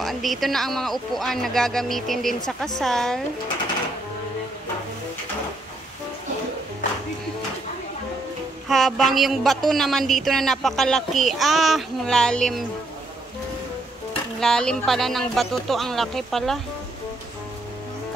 Andito na ang mga upuan na gagamitin din sa kasal. Habang yung bato naman dito na napakalaki. Ang lalim. Ang lalim pala ng bato to. Ang laki pala.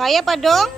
Kaya pa, Dong?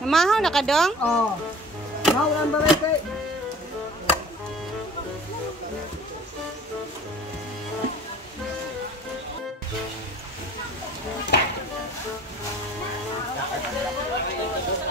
Namahaw na ka, Dong? Oo. Namahaw lang ba kay?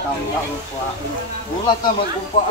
Tangga lupa. Bulat na magkumpa.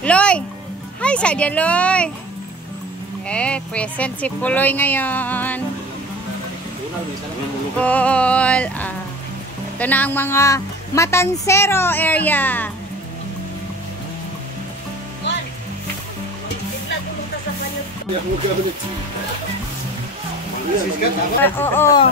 Loy! Hi, Sadia Loy! Present si Puloy ngayon. Cool. Ito na ang mga Matansero area. Oo.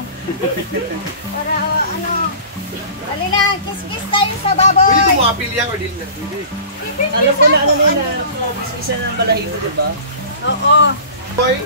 Para ano, alina, kiss-kiss tayo sa baboy. Pwede mo apil yan or din na? Alam ko na isa ng balahibo, diba? Oo. Boy,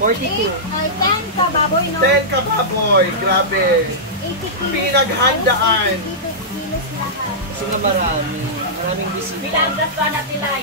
42. 10 ka baboy, no? 10 ka baboy. Grabe. 80 kilos. Pinaghandaan. 80 kilos lahat. Kasi nga maraming bisita. Bilang gasto na pilay.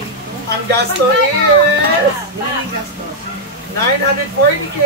Ang gasto is Maraming gastos. 940K.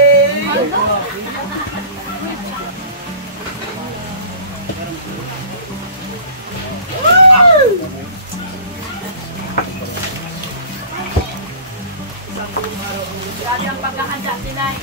Grabe ang paghahanda pilay.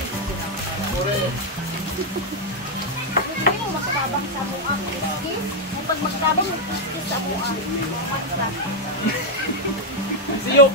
Hindi mo makababang sa buang. Kiss? Kung pag magtabang, kiss sa buang. Siyok.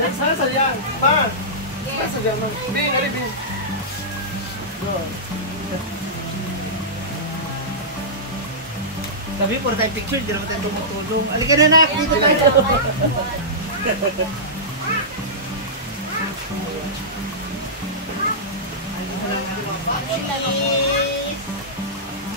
Yan sa yan. Man. Sa German. Bing, ali bing. Sabi po tayo picture, hindi naman tayo tumutulong. Alika na nak, dito tayo.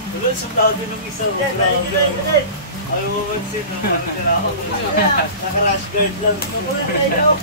Wala sa vlog ng isang vlog. Ayaw mo mansin na parang sila ako. Naka-rash guard lang. Wala tayo.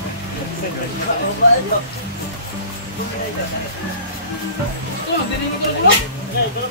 Dininig ko lang. Okay, ito.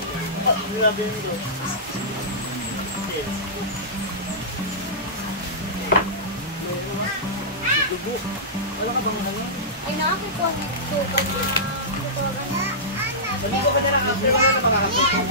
Sinabi nito. Wala ka bang ano? Ay, nakakita ko. Sabi ko ba na after wala na makakapit?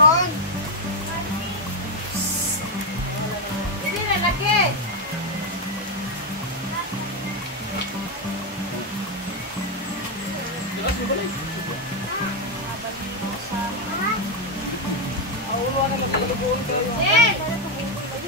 Ron! Hindi na laki. Jel!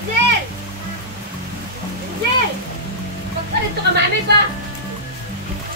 Jel! Jel! Pagsalito ka, mami ba?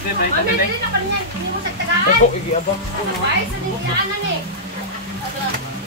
Mami, dili na pa niyan. Hindi mo sagtagaan. Ako, igiabang. Ay, sa ningyanan eh.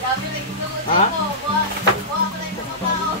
Grabe lagi ito. Ha? Buwa ko na ito mabaho.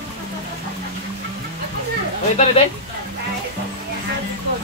Ay, tari, day. Sa likod.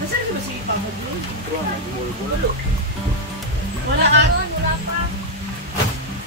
Nasaan si ba si Pangod mo? Wala ka. Wala pa.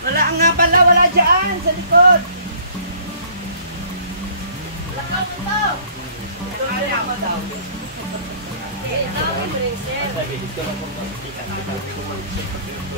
Wala nga pala, wala dyan, sa likod. Wala pa ito. Ito kaya ako daw.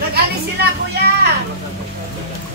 Nag-alis sila, kuya.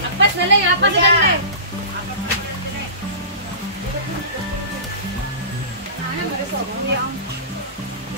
Lapas na lang, lapas na lang.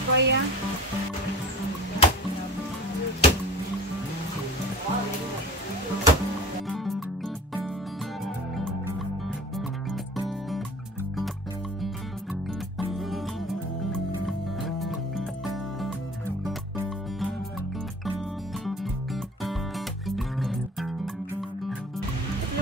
Kuya.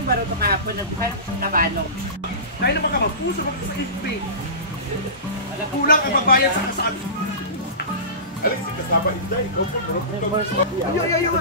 itong baro to kahapon, nagbukan ako sa tabanog. Dahil naman ka magpuso ka sa FB. Kulang ang magbayad sa kasal. Alam, si kasama Inday. Ayaw.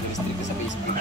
Nag-streak ka sa Facebook.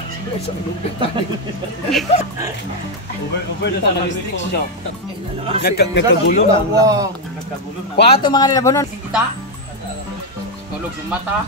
Over na sa restriction. Nagkagulong. Kuha mga nilabanon. Kita. Tulog ng mata.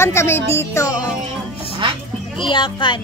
Iyakan kami dito. Iyakan.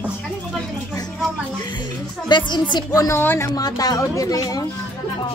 Best in Sipunon ang mga tao dire.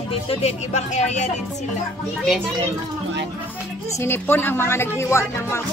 Dito din, ibang area din sila. Best and Sinipon ang mga naghiwa ng mga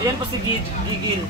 Ayan po si Gigil.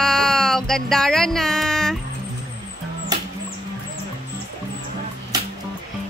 Wow, gandara na.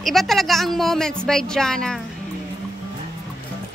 Iba talaga ang moments by Jana.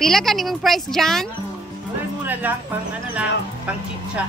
Pila ka nimong price, Jan? mura lang, pang ano lang, pang kitsa.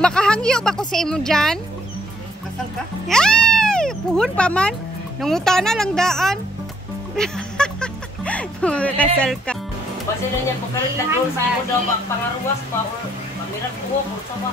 Makahangyo ba ko sa imo, Jan? Kasal ka? Ay! Puhon pa man. Nangutana lang daan. Kasal ka. Basta na niya pagkalit na doon sa ako daw pangaruwas pa or pamirag buhok o sa ba.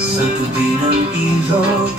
Sa tubi ng ilog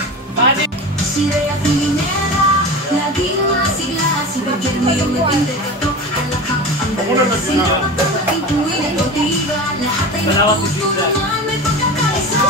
sila'y aking nera, laging masigla. Sibagyan mo yung matindad ito, alakang ang dalasin. Pagpaping tuwing at motiva, lahat ay matutulungan, may pagkakaisa.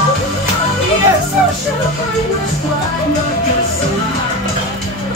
Yes, social kindness, why not kasama?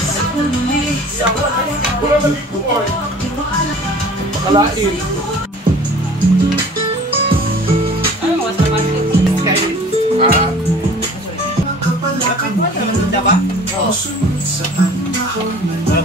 Sa pululi, sa walang Pakalain.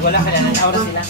Wala ka na, naura sila.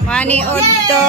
Mani Otto.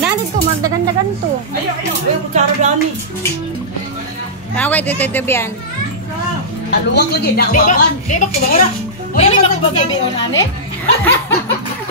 Nanin ko, magdagan-dagan to. Ayaw, kutsara dami. Tawag ito biyan. Aluwag lagi, nakawawan. Di ba kumara? O yan ba kung bagibiyon nani?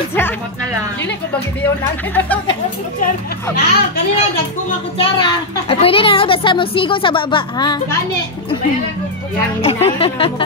Kumot na lang. Dili ko bagibiyon nani. Kanina, dagko nga kutsara. Ay, pwede na basta mo sigo sa baba, ha? Gani. Yan, hininayon na mo.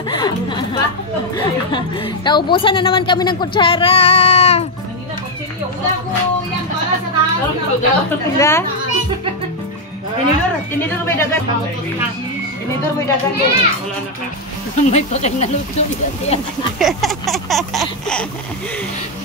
Naubusan na naman kami ng kutsara. Wala ko, yan para sa tao. Diba? Tinidor may dagat. Tinidor may dagat. Wala na ka. May pagkain na luto yan.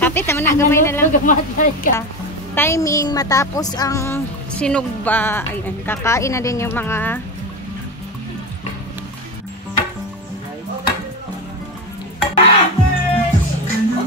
Kapit naman na, gamay na lang. Timing matapos ang sinugba. Ayan, kakain na din yung mga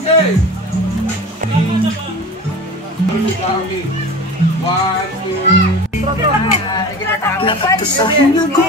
Okay. nakasahin ako.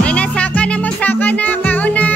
ay, nasaka na mo, saka na, kauna.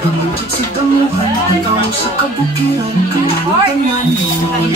Pagod sa damuhan, ikaw sa kabukiran, kalimutan mo.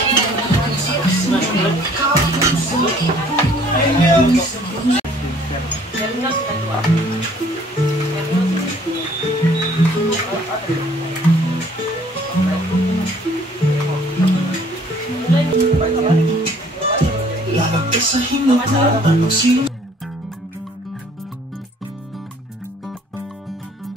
Lalagay sa hinata, anong sino?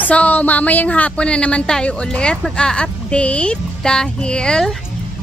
So, mamayang hapon na naman tayo ulit mag-a-update dahil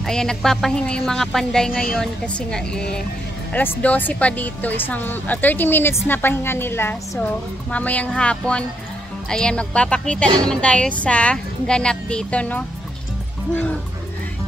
ayan, nagpapahinga yung mga panday ngayon kasi nga alas 12 pa dito, 30 minutes na pahinga nila. So, mamayang hapon, ayan, magpapakita na naman tayo sa ganap dito, no?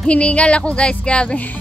Hiningal ako, guys, gabi.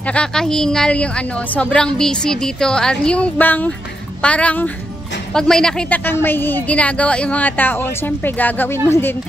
Nakakahingal yung sobrang busy dito. At yung bang, parang, pag may nakita kang may ginagawa yung mga tao, syempre gagawin mo din.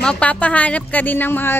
Mapapahanap ka din ng mga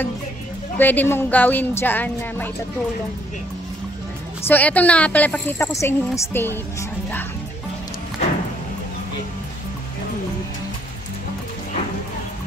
pwede mong gawin dyan na maitutulong. So, eto na pala, pakita ko sa inyo yung stage.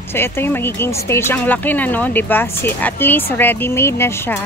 So, ito yung magiging stage. Ang laki na, no? Diba? At least ready-made na siya.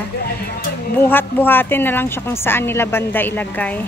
Buhat-buhatin na lang siya kung saan nila banda ilagay.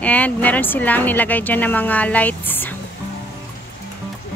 And meron silang nilagay dyan ng mga lights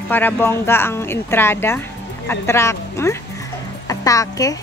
para bongga ang entrada. Atake.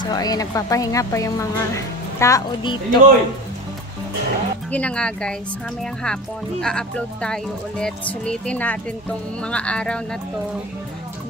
So, ayan, nagpapahinga pa yung mga tao dito. Yun na nga, guys. Mamayang hapon, a-upload tayo ulit. Sulitin natin tong mga araw na to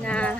na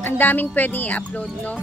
ang daming pwedeng i-upload, no?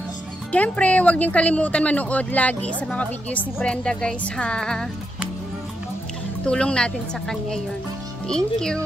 Siyempre, huwag niyong kalimutan manood lagi sa mga videos ni Brenda, guys, ha? Tulong natin sa kanya yun. Thank you!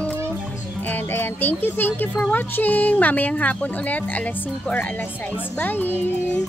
And ayan, thank you for watching. Mamayang hapon ulit, alas 5 or alas 6. Bye!